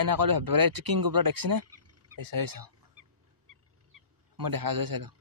এনে ক'লে ভাবিব পাৰে এইটো কিং কোব্ৰা দেখিছেনে এই চাওঁ মই দেখা যায় চালোঁ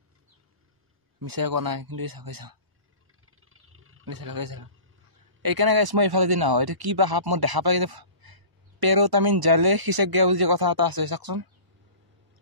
মিছাই কোৱা নাই কিন্তু চাওঁ এইকাৰণে গাইছ মই এইফালে দি নাহোঁ এইটো কি বা সাপ মই দেখা পাই পেৰ'টামিন জালে খিচাক গিয়া বুলি যে কথা এটা আছে চাওকচোন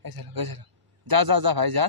এই চালোঁ যা ভাই যা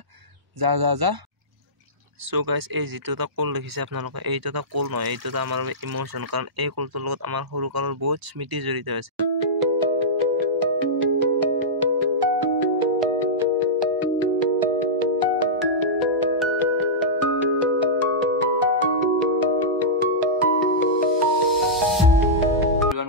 সো গাইস এই যেটো এটা কল দেখিছে আপোনালোকে এইটো এটা কল নহয় এইটো এটা আমাৰ ইমোশন কাৰণ এই কলটোৰ লগত আমাৰ সৰু কালৰ বহুত স্মৃতি জড়িত আছে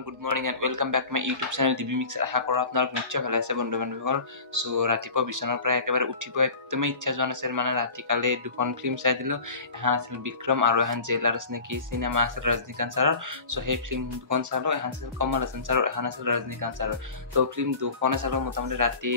Good morning and welcome back to my YouTube channel DB Mix আশা কৰো আপোনালোক নিশ্চয় ভালে আছে বন্ধু বান্ধৱীসকল সো ৰাতিপুৱা বিছনাৰ পৰা একেবাৰে উঠিব একদমই ইচ্ছা যোৱা নাছিল মানে ৰাতি কালে দুখন ফিল্ম চাই দিলো এখন আছিল বিক্ৰম আৰু এখন জেলাৰ আছে নেকি সিনেমা আছিল ৰজনীকান্ত ছাৰৰ সো সেই ফিল্ম দুখন চালো এখন আছিল কমল হাসান ছাৰৰ এখন আছিল ৰজনীকান্ত ছাৰৰ তো ফিল্ম দুখনে চালো মোটামুটি ৰাতি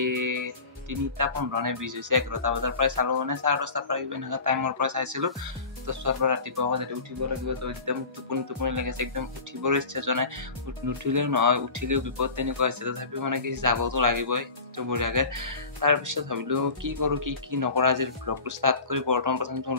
3:15 20 হৈছে 11টা বজাৰ পৰা চালো মানে 10:30 পৰা এনেকা টাইমৰ পৰা চাইছিলো তো চোৱাৰ পৰা ৰাতিপুৱা যদি উঠিব লাগিব তো একদম টোপনি লাগিছে একদম উঠিবৰ ইচ্ছা যোৱা নাই নুঠিলেও নহয় উঠিলেও বিপদ তেনেকুৱা হৈছে তথাপিও মানে কি যাবতো লাগিবই তো বঢ়িয়াকে তাৰপিছত ভাবিলো কি কৰো কি নকৰা আজি ব্লগটো ষ্টাৰ্ট কৰি প্ৰথম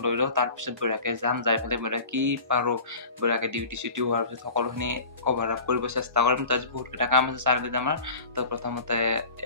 লৈ লওঁ তাৰপিছত বঢ়িয়াকে যাই পেলাই বঢ়িয়া কি পাৰো বঢ়িয়াকে ডিউটি হোৱাৰ পিছত সকলোখিনি কভাৰ আপ কৰিব চেষ্টা কৰিম তো আজি বহুত কেইটা কাম আছে চাৰ্ভিত আমাৰ তো প্ৰথমতে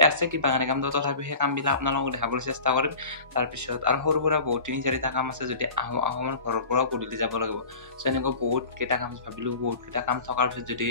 আছে কিবা কাম তো তথাপি সেই কামবিলাক আপোনালোকক দেখাবলৈ চেষ্টা কৰিম তাৰপিছত আৰু সৰু সুৰা বহুত 3-4টা কাম আছে যদি আহো মানে ঘৰৰ পৰাও গধূলি যাব লাগিব সো এনেকুৱা বহুত কেইটা কাম ভাবিলো বহুত কেইটা কাম থকাৰ পিছত যদি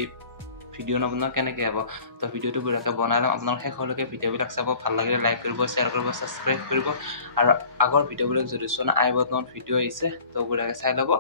ভিডিও নবনাও কেনেকৈ হ'ব তো ভিডিওটো বঢ়িয়াকৈ বনাই লম আপোনালোকে শেষলৈকে ভিডিওবিলাক চাব ভাল লাগিলে লাইক কৰিব শ্বেয়াৰ কৰিব সাবস্ক্ৰাইব কৰিব আৰু আগৰ ভিডিওবিলাক যদি চোৱা আই বটনত ভিডিও আহিছে তো বঢ়িয়াকৈ চাই ল'ব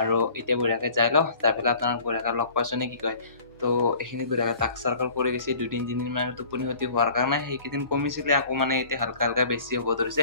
আৰু এতিয়া বঢ়িয়াকৈ যাই লওঁ যাই পেলাই আপোনালোক বঢ়িয়াকৈ লগ পাইছোঁ নে কি কয় তো এইখিনি বঢ়িয়াকৈ টাক চাৰ্কল পৰি গৈছে 2-3 দিন মানে টোপনি ক্ষতি হোৱাৰ কাৰণে সেইকেইদিন কমিছিলে আকৌ মানে এতিয়া হালকা বেছি হ'ব ধৰিছে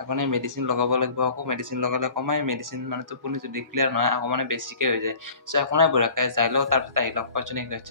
এখন মেডিচিন লগাব লাগিব আকৌ মেডিচিন লগালে কমাই মেডিচিন মানে টোপনি যদি ক্লিয়াৰ নহয় আকৌ মানে বেছিকৈ হৈ যায় সো এখনে বঢ়িয়াকৈ যাই লওঁ তাৰপিছত আহি লগ পাইছোঁ নে কি কয়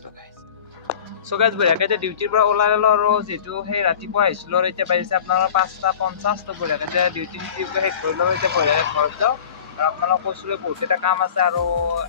সো গাইজ বঢ়িয়াকৈ ডিউটিৰ পৰা ওলাই ল'লোঁ আৰু যিহেতু সেই ৰাতিপুৱা আহিছিলোঁ আৰু এতিয়া বাজিছে আপোনাৰ 5:50 তো বঢ়িয়াকৈ এতিয়া ডিউটি শেষ কৰি লওঁ এতিয়া বঢ়িয়াকৈ ঘৰত যাওঁ আৰু আপোনালোকক কৈছিলোঁ বহুত কেইটা কাম আছে আৰু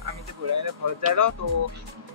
আমি এতিয়া বঢ়িয়াকৈ ঘৰত যাই লওঁ তো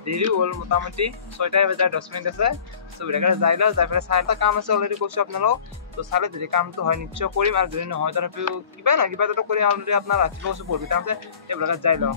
দেৰি হ'ল মোটামুটি 6:10 আছে তো বঢ়িয়াকৈ যাই লওঁ যাই পেলাই 4টা কাম আছে অলৰেডি কৈছোঁ আপোনালোক তো চালে যদি কামটো হয় নিশ্চয় কৰিম আৰু যদি নহয় তথাপিও কিবা নহয় কিবা এটা কৰিম অলৰেডি আপোনাৰ ৰাতিপুৱা কৈছোঁ বহুত কেইটা আছে এতিয়া বঢ়িয়াকৈ যাই লওঁ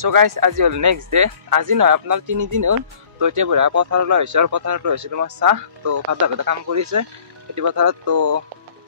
সো গাইস আজি হল নেক্সট ডে আজি নহয় আপনার 3 দিন হল তো এতিয়া বঢ়িয়া পথাৰলৈ আহিছোঁ আৰু পথাৰত লৈছোঁ তোমাৰ চাহ তো ভাত কাম কৰিছে খেতি পথাৰত তো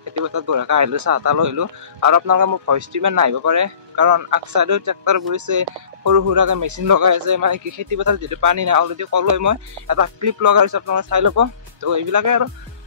খেতি পথাৰত বঢ়িয়াকৈ আহিলোঁ চাহ এটা লৈ আহিলোঁ আৰু আপোনালোকে মোৰ ভইচটো ইমান নাহিব পাৰে কাৰণ আগ চাইডেও ট্ৰেক্টৰ কৰিছে সৰু সুৰাকৈ মেচিন লগাই আছে মানে কি খেতি পথাৰত যিটো পানী নাই অলৰেডি ক'লোৱে মই এটা ক্লিপ লগাইছোঁ আপোনালোকে চাই ল'ব তো এইবিলাকে আৰু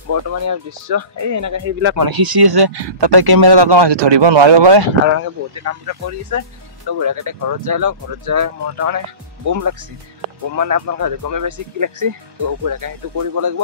বৰ্তমান ইয়াৰ দৃশ্য এই এনেকৈ সেইবিলাক মানে সিঁচি আছে তাতে কেমেৰাত আপোনালোকে ধৰিব নোৱাৰিব পাৰে আৰু এনেকৈ বহুতে কামবিলাক কৰি আছে তো বঢ়িয়াকৈ ঘৰত যাই লওঁ ঘৰত যাই মোৰ তাৰমানে বম লাগছি বম মানে আপোনালোকে গমে পাইছে কি লাগছি তো বঢ়িয়াকৈ সেইটো কৰিব লাগিব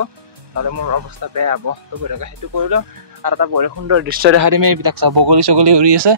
নহ'লে মোৰ অৱস্থা বেয়া হ'ব তো বঢ়িয়াকৈ সেইটো কৰি লওঁ আৰু এটা বঢ়িয়া সুন্দৰ দৃশ্য দেখা দিম এইবিলাক চাব বগলী উৰি আছে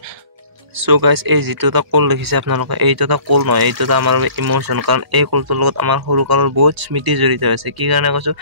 সো গাইস এই যেটো এটা কল দেখিছে আপোনালোকে এইটো এটা কল নহয় এইটো এটা আমাৰ ইমোশন কাৰণ এই কলটোৰ লগত আমাৰ সৰু কালৰ বহুত স্মৃতি জড়িত আছে কি কাৰণে কৈছোঁ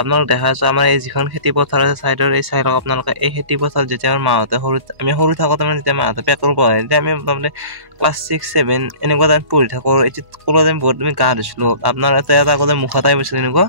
আপোনালোক দেখা আছে আমাৰ এই যিখন খেতি পথাৰ আছে চাইডৰ এই চাইডক আপোনালোকে এই খেতি পথাৰ যেতিয়া আমাৰ মাহঁতে আমি সৰু থাকোঁতে মানে যেতিয়া মাহঁতে পেট্ৰল পঢ়াই তেতিয়া আমি মোটামুটি ক্লাছ 6-7 এনেকুৱা টাইম পঢ়ি থাকোঁ এতিয়া ক'লা টাইম বহুত আমি গা ধুইছিলোঁ আপোনাৰ এটা আগতে মুখা টাইপ হৈছিল এনেকুৱা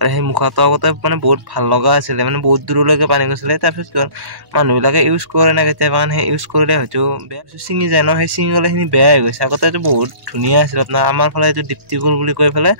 আৰু সেই মুখাটো আগতে মানে বহুত ভাল লগা আছিলে মানে বহুত দূৰলৈকে পানী গৈছিলে তাৰপিছত কি হ'ল মানুহবিলাকে ইউজ কৰে না কেতিয়াবা মানে সেই ইউজ কৰিলে হয়তো বেয়া ছিঙি যায় ন সেই ছিঙি গ'লে সেইখিনি বেয়া হৈ গৈছে আগতে এইটো বহুত ধুনীয়া আছিল আপোনাৰ আমাৰ ফালে এইটো দীপ্তি কুল বুলি কৈ পেলাই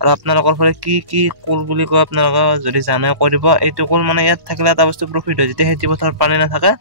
আৰু আপোনালোকৰ ফালে কি কুল বুলি কয় আপোনালোকে যদি জানে কৈ দিব এইটো কুল মানে ইয়াত থাকিলে এটা বস্তু প্ৰফিট হয় যেতিয়া খেতি পথাৰত পানী নাথাকে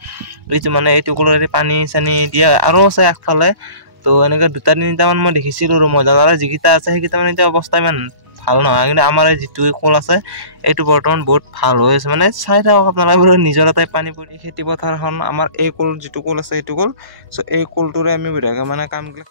এইটো মানে এইটো কুলেৰে পানী চানী দিয়ে আৰু আছে আগফালে তো এনেকৈ 2-3টামান মই দেখিছিলোঁ ৰুমত আৰু যিকেইটা আছে সেইকেইটা মানে এতিয়া অৱস্থা ইমান ভাল নহয় কিন্তু আমাৰ যিটো কুল আছে এইটো বৰ্তমান বহুত ভাল হৈ আছে মানে চাই থাকক আপোনালোকে নিজৰ এটাই পানী পৰি খেতি পথাৰখন আমাৰ এই কুল যিটো কুল আছে এইটো কুল সো এই কুলটোৰে আমি বঢ়িয়াকৈ মানে কামবিলাক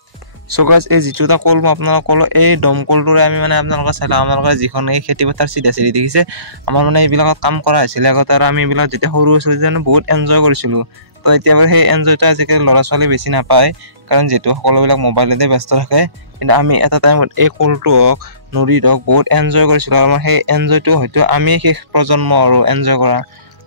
সো গাইস এই যিটো এটা কল মই আপোনালোকক ক'লোঁ এই দমকলটোৰে আমি মানে আপোনালোকে চাই লওক আপোনালোকে যিখন এই খেতি পথাৰ চিধা দেখিছে আমাৰ মানে এইবিলাকত কাম কৰা হৈছিলে আগতে আৰু আমি এইবিলাক যেতিয়া সৰু আছিলোঁ তেতিয়া বহুত এনজয় কৰিছিলোঁ তো এতিয়া বাৰু সেই এনজয়টো আজিকালি ল'ৰা ছোৱালী বেছি নাপায় কাৰণ যিহেতু সকলোবিলাক মোবাইলতে ব্যস্ত থাকে কিন্তু আমি এটা টাইমত এই কলটো হওক নদীত হওক বহুত এনজয় কৰিছিলোঁ আৰু আমাৰ সেই এনজয়টো হয়তো আমি শেষ প্ৰজন্ম আৰু এনজয় কৰা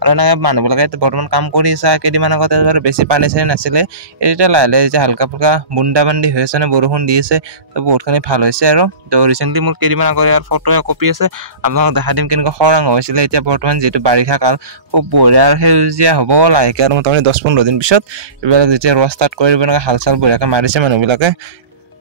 আৰু এনেকৈ মানুহবিলাকে বৰ্তমান কাম কৰি আছে কেইদিনমান আগতে বাৰু বেছি পানী চানী নাছিলে এতিয়া লাহে লাহে যে হালকা ফুলকা বুন্দা বান্দি হৈ আছে বৰষুণ দি আছে তো বহুতখিনি ভাল হৈছে আৰু তো ৰিচেণ্টলি মোৰ কেইদিনমান আগৰ ইয়াৰ ফটো কপি আছে আপোনালোকক দেখা দিম কেনেকুৱা খৰাং হৈছিলে এতিয়া বৰ্তমান যিহেতু বাৰিষা কাল খুব বঢ়িয়া সেউজীয়া হ'ব লাহেকৈ আৰু মোটামুটি 10-15 দিন পিছত এইবিলাক যেতিয়া ৰোৱা ষ্টাৰ্ট কৰিব এনেকৈ হাল চাল বঢ়িয়াকৈ মাৰিছে মানুহবিলাকে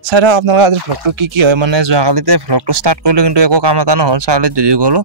চাই থাকক আপোনালোকে আজি ভ্লগটো কি হয় মানে যোৱাকালিতে ভ্লগটো ষ্টাৰ্ট কৰিলোঁ কিন্তু একো কাম এটা নহ'ল ছোৱালীত যদি গ'লোঁ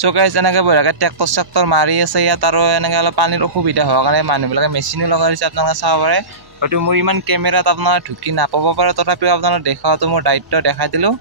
So guys, এনেকৈ বঢ়িয়াকৈ ট্ৰেক্টৰ চেক্টৰ মাৰি আছে ইয়াত আৰু এনেকৈ অলপ পানীৰ অসুবিধা হোৱাৰ কাৰণে মানুহবিলাকে মেচিনো লগাই দিছে আপোনালোকে চাব পাৰে হয়তো মোৰ ইমান কেমেৰাত আপোনাৰ ঢুকি নাপাব পাৰে তথাপিও আপোনালোক দেখুৱাটো মোৰ দায়িত্ব দেখাই দিলোঁ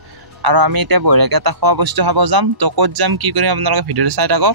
আৰু আমি এতিয়া বঢ়িয়াকৈ এটা খোৱা বস্তু খাব যাম তো ক'ত যাম কি কৰিম আপোনালোকে ভিডিঅ'টো চাই থাকক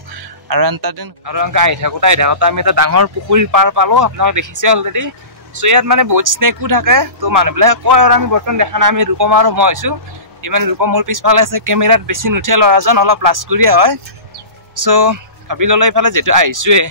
আৰু এণ্টাৰটেইন আৰু এনেকৈ আহি থাকোঁতে আমি এটা ডাঙৰ পুখুৰীৰ পাৰ পালোঁ আপোনালোকে দেখিছে অলৰেডি চ' ইয়াত মানে বহুত স্নেকো থাকে তো মানুহবিলাকে কয় আৰু আমি বৰ্তমান দেখা নাই আমি ৰূপম আৰু মই হৈছোঁ ইমান ৰূপম মোৰ পিছফালে আছে কেমেৰাত বেছি নুঠে ল'ৰাজন অলপ লাজকুৰীয়া হয় চ' ভাবি ল'লোঁ এইফালে যিহেতু আহিছোঁৱে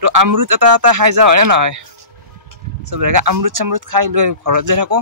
তো আমৰুত এটা খাই যাওঁ হয়নে নহয় চ' বেলেগে আমৰুত চামৰুত খাই লৈ ঘৰত যাই থাকোঁ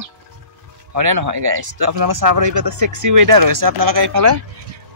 হয়নে নহয় গাইজ তো আপোনালোকে চাব পাৰিব এটা ছেক্সি ৱেডাৰ হৈছে আপোনালোকে এইফালে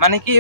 মানে কি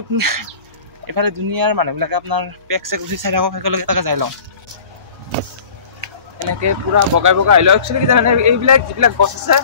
এইফালে দুনিয়াৰ মানুহবিলাকে আপোনাৰ পেক চেক উঠি চাই থাকক একেলগে তাকে যাই লওঁ এনেকৈ পূৰা বগাই আহিলোঁ একচুৱেলি কি জানে এইবিলাক যিবিলাক গছ আছে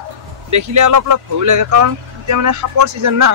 দেখিলে অলপ ভয় লাগে কাৰণ এতিয়া মানে সাপৰ ছিজন না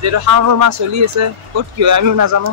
যিহেতু শাওণৰ মাহ চলি আছে ক'ত কি হয় আমিও নাজানো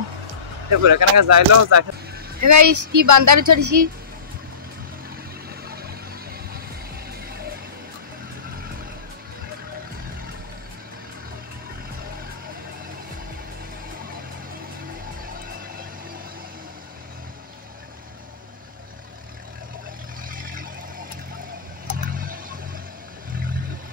সেইবোৰে কেনেকৈ যাই লওঁ যাই কি বান্দাৰ চলিছি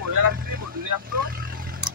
বঢ়িয়া লাগিছে গধূলি আমটো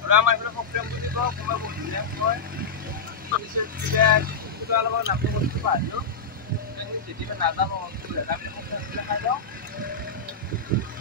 আৰু আমাৰ এইফালে সক্ৰিয়াম বুলি কওঁ কোনোবা গধূলি আম কয় অলপমান নামটো বস্তু পাইছোঁ যেতিয়া নাজানো আমি সক্ৰিয়ামবিলাক খাই লওঁ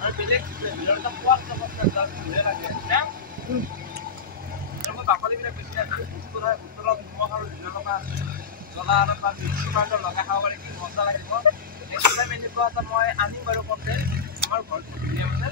আৰু বেলেগ ভিতৰত সোৱাদ ধুনীয়া লাগে আৰু মই বাকলিবিলাক বেছি নাজানো ভিতৰত নিমখ আৰু ধুনীয়া লগা আছে জ্বলা আৰু মিক্সি পাউডাৰ লগাই খাব পাৰে কি মজা লাগিব নেক্সট টাইম এনেকুৱা এটা মই আনিম বাৰু কওঁতে আমাৰ ঘৰত ধুনীয়া আছে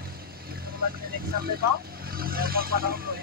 নেক্সট টাইম পাওঁ কলপাতাখন লৈ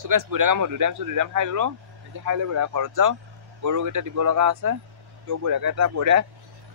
চ' গাইজ বুঢ়াকৈ মই দুটাইম খাই ল'লোঁ এতিয়া খাই লৈ বুঢ়া ঘৰত যাওঁ গৰুকেইটা দিব লগা আছে তো বুঢ়াকৈ এটা বঢ়িয়া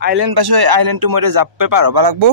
আইলেণ্ড পাইছোঁ এই আইলেণ্ডটো মই এতিয়া জাপে পাৰ হ'ব লাগিব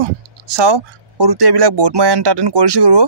চাওঁ সৰুতে এইবিলাক বহুত মই এণ্টাৰটেইন কৰিছোঁ বাৰু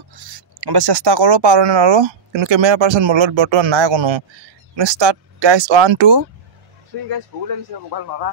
এবাৰ চেষ্টা কৰোঁ পাৰোঁ নে নোৱাৰোঁ কিন্তু কেমেৰা পাৰ্চন মোৰ লগত বৰ্তমান নাই কোনো কিন্তু ষ্টাৰ্ট গাইজ 1 2 3 গাইজ ভোক লাগিছে মোবাইল মাৰা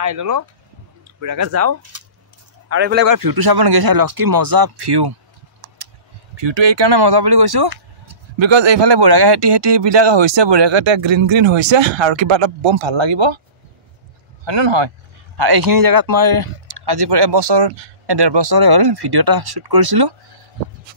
আহি ল'লোঁ বুঢ়াকৈ যাওঁ আৰু এইফালে এবাৰ ভিউটো চাব নেকি চাই লওক কি মজা ভিউটো এইকাৰণে মজা বুলি কৈছোঁ বিকজ এইফালে বঢ়িয়াকৈ খেতিবিলাক হৈছে বঢ়িয়াকৈ এতিয়া গ্ৰীণ হৈছে আৰু কিবা এটা বম ভাল লাগিব হয়নে নহয় আৰু এইখিনি জেগাত মই আজিৰ পৰা এবছৰ 1.5 বছৰে হ'ল ভিডিঅ' এটা শ্বুট কৰিছিলোঁ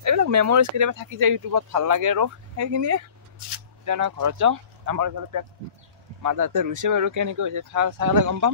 এইবিলাক মেমৰিজ কেতিয়াবা থাকি যায় ইউটিউবত ভাল লাগে আৰু সেইখিনিয়ে এতিয়া ঘৰত যাওঁ আমাৰ এইফালে পেক মাজাতে ৰুইছে বাৰু কেনেকৈ হৈছে চালে গম পাম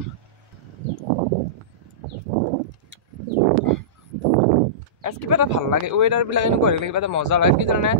কিবা এটা ভাল লাগে ৱেডাৰবিলাক এনেকুৱা হৈ থাকিলে কিবা এটা মজা লাগে কি জানে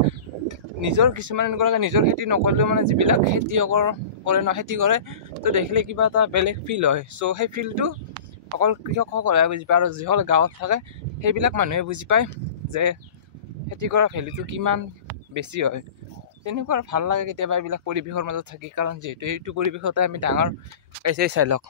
নিজৰ কিছুমান এনেকুৱা লাগে নিজৰ খেতি নকৰিলেও মানে যিবিলাক খেতিয়কৰ কৰে ন খেতি কৰে তো দেখিলে কিবা এটা বেলেগ ফিল হয় চ' সেই ফিলটো অকল কৃষকসকলে বুজি পায় আৰু যিসকলে গাঁৱত থাকে সেইবিলাক মানুহে বুজি পায় যে খেতি কৰা ভেলুটো কিমান বেছি হয় তেনেকুৱা ভাল লাগে কেতিয়াবা এইবিলাক পৰিৱেশৰ মাজত থাকি কাৰণ যিহেতু এইটো পৰিৱেশতে আমি ডাঙৰ এই চাই লওক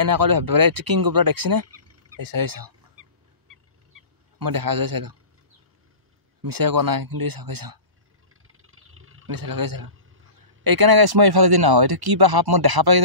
এনে ক'লে ভাবিব পাৰে এইটো কিং কোব্ৰা দেখিছেনে এই চাওঁ মই দেখা যায় চাই লওক মিছাই কোৱা নাই কিন্তু চাওক এইকাৰণে গাইছ মই এইফালে দি নাহোঁ এইটো কি বা সাপ মই দেখা পাই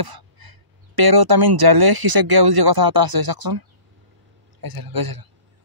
পেৰ'টামিন জালে সিচাক গিয়া বুলি কথা এটা আছে চাওকচোন এই চাই লওক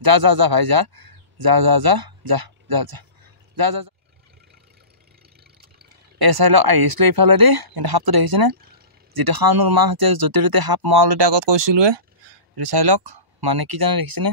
যা ভাই যা এই চাই লওক আহিছিলোঁ এইফালেদি কিন্তু সাপটো দেখিছেনে যিটো শাওণৰ মাহ য'তে ত'তে সাপ মাওলতে আগত কৈছিলোঁৱে এইটো চাই লওক মানে কি জানে দেখিছেনে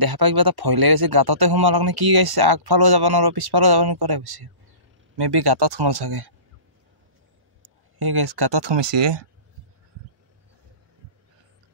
দেখা পাই কিবা এটা ভয় লাগিছে গাঁততে সোমাল কাৰণে কি গাইছে আগফালেও যাব নোৱাৰো পিছফালেও যাব নোৱাৰা হৈছে মেবি গাঁতত সোমাল চাগে সেই গাইছ গাঁতত সোমাইছে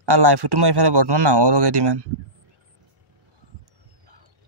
আৰু লাইফতো মই এইফালে বৰ্তমান নাহো কেইদিনমান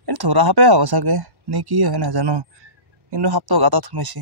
এই ধৰা সাপে হ'ব চাগে নে কি হয় নাজানো কিন্তু সাপটো গাঁতত সোমাইছে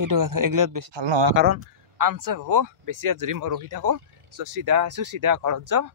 এইটো কথা এইগিলাত বেছি ভাল নহয় কাৰণ আনছে হ'ব বেছি যদি মই ৰখি থাকোঁ চিধা আছোঁ চিধা ঘৰত যাওঁ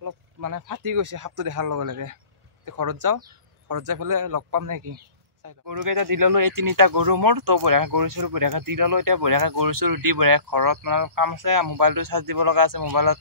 অলপ মানে ফাটি গৈছে সাপটো দেখাৰ লগে লগে ঘৰত যাওঁ ঘৰত যাই পেলাই লগ পাম নে কি গৰুকেইটা দি ল'লোঁ এই তিনিটা গৰু মোৰ তো বঢ়িয়াকৈ গৰু চৰু বঢ়িয়াকৈ দি ল'লোঁ এতিয়া বঢ়িয়াকৈ গৰু চৰু দি বঢ়িয়া ঘৰত মানে কাম আছে মোবাইলটো চাৰ্জ দিব লগা আছে মোবাইলত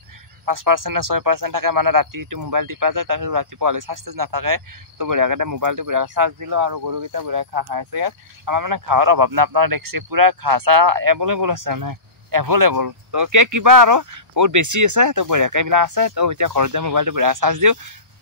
5% নে 6% থাকে মানে ৰাতিটো মোবাইল টিপা যায় তাৰপিছত ৰাতিপুৱা হ'লে চাৰ্জ নাথাকে তো বঢ়িয়াকৈ মোবাইলটো বঢ়িয়াকৈ চাৰ্জ দিলোঁ আৰু গৰুকেইটা বঢ়িয়াকৈ ঘাঁহ খাই আছে ইয়াত আমাৰ মানে ঘাঁহৰ অভাৱ নাই আপোনাৰ দেখছি পূৰা ঘাঁহ চাহ এভেইলেবল আছে মানে এভেইলেবল তো কিবা আৰু বহুত বেছি আছে তো বঢ়িয়াকৈ এইবিলাক আছে তো এতিয়া ঘৰত যাই মোবাইলটো বঢ়িয়াকৈ চাৰ্জ দিওঁ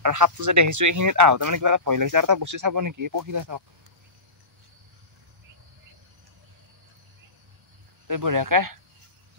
আৰু সাপটো যদি দেখিছোঁ এইখিনিত আহোঁতে মানে কিবা এটা ভয় লাগিছে আৰু এটা বস্তু চাব নেকি পঢ়িলে চাওক বঢ়িয়াকৈ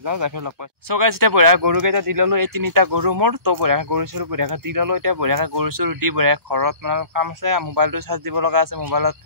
যাওঁ যাই লগ পাইছোঁ চ' গাইছ এতিয়া বঢ়িয়া গৰুকেইটা দি ল'লোঁ এই তিনিটা গৰু মোৰ তো বঢ়িয়াকৈ গৰু চৰু বঢ়িয়াকৈ দি ল'লোঁ এতিয়া বঢ়িয়াকৈ গৰু চৰু দি বঢ়িয়া ঘৰত মানে কাম আছে মোবাইলটো চাৰ্জ দিব লগা আছে মোবাইলত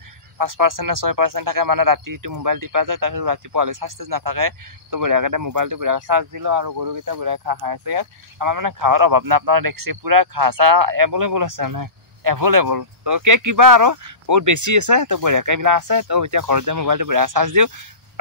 5% নে 6% থাকে মানে ৰাতিটো মোবাইল টিপা যায় তাৰপিছত ৰাতিপুৱা হ'লে চাৰ্জ নাথাকে তো বঢ়িয়াকৈ মোবাইলটো বঢ়িয়াকৈ চাৰ্জ দিলোঁ আৰু গৰুকেইটা বঢ়িয়াকৈ ঘাঁহ খাই আছে ইয়াত আমাৰ মানে ঘাঁহৰ অভাৱ নাই আপোনাৰ দেখছি পূৰা ঘাঁহ চাহ এভেইলেবল আছে মানে এভেইলেবল তো কিবা আৰু বহুত বেছি আছে তো বঢ়িয়াকৈ এইবিলাক আছে তো এতিয়া ঘৰত যাই মোবাইলটো বঢ়িয়াকৈ চাৰ্জ দিওঁ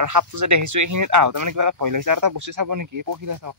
আৰু সাপটো যদি দেখিছোঁ এইখিনিত আহোঁতে মানে কিবা এটা ভয় লাগিছে আৰু এটা বস্তু চাব নেকি পঢ়িলে চাওক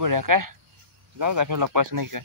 বঢ়িয়াকৈ যাওঁ যাই লগ পাইছোঁ নেকি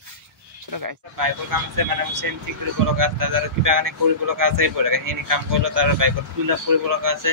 বাইকৰ কাম আছে মানে চেইন ঠিক কৰিব লগা আছে তাৰপিছত কিবা কাৰণে কৰিব লগা আছে বঢ়িয়াকৈ সেইখিনি কাম কৰিলোঁ তাৰ বাইকত ফুল আপ কৰিব লগা আছে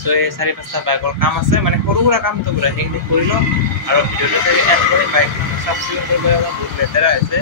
চ' এই 4-5টা বাইকৰ কাম আছে মানে সৰু সুৰা কামটো বঢ়িয়া সেইখিনি কৰিলোঁ আৰু ভিডিঅ'টো চাই এড কৰি বাইকখন চাফ চিকুণ কৰিব লগা বহুত লেতেৰা হৈছে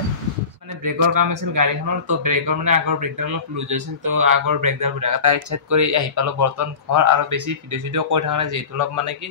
মানে ব্ৰেকৰ কাম আছিল গাড়ীখনৰ তো ব্ৰেকৰ মানে আগৰ ব্ৰেকডাল অলপ লুজ হৈছিল তো আগৰ ব্ৰেকডাল বঢ়িয়াকৈ টাইট চাইট কৰি আহি পালোঁ বৰ্তমান ঘৰ আৰু বেছি ভিডিঅ' চিডিঅ' কৰি থকা নাই যিহেতু অলপ মানে কি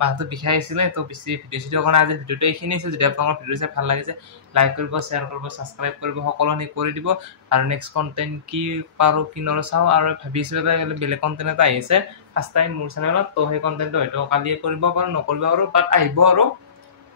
বাহঁতো বিষাই আছিলে তো বেছি ভিডিঅ' চিডিঅ' কাৰণে আজি ভিডিঅ'টো এইখিনি আছিল যদি আপোনালোকৰ ভিডিঅ' চাই ভাল লাগিছে লাইক কৰিব শ্বেয়াৰ কৰিব ছাবস্ক্ৰাইব কৰিব সকলোখিনি কৰি দিব আৰু নেক্সট কণ্টেণ্ট কি পাৰোঁ কি নৰো চাওঁ আৰু ভাবিছোঁ বেলেগ কণ্টেণ্ট এটা আহিছে ফাৰ্ষ্ট টাইম মোৰ চেনেলত তো সেই কণ্টেণ্টটো হয়তো কালিয়ে কৰিব পাৰোঁ নকৰিব পাৰোঁ বাট আহিব আৰু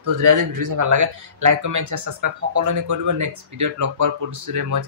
তো যদি আজি ভিডিঅ' চাই ভাল লাগে লাইক কমেণ্ট শ্বেয়াৰ ছাবস্ক্ৰাইব সকলোখিনি কৰিব নেক্সট ভিডিঅ'ত লগ পোৱাৰ প্ৰতিশ্ৰুতিৰে মই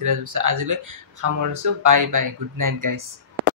আজিলৈ সামৰিছোঁ bye bye good night guys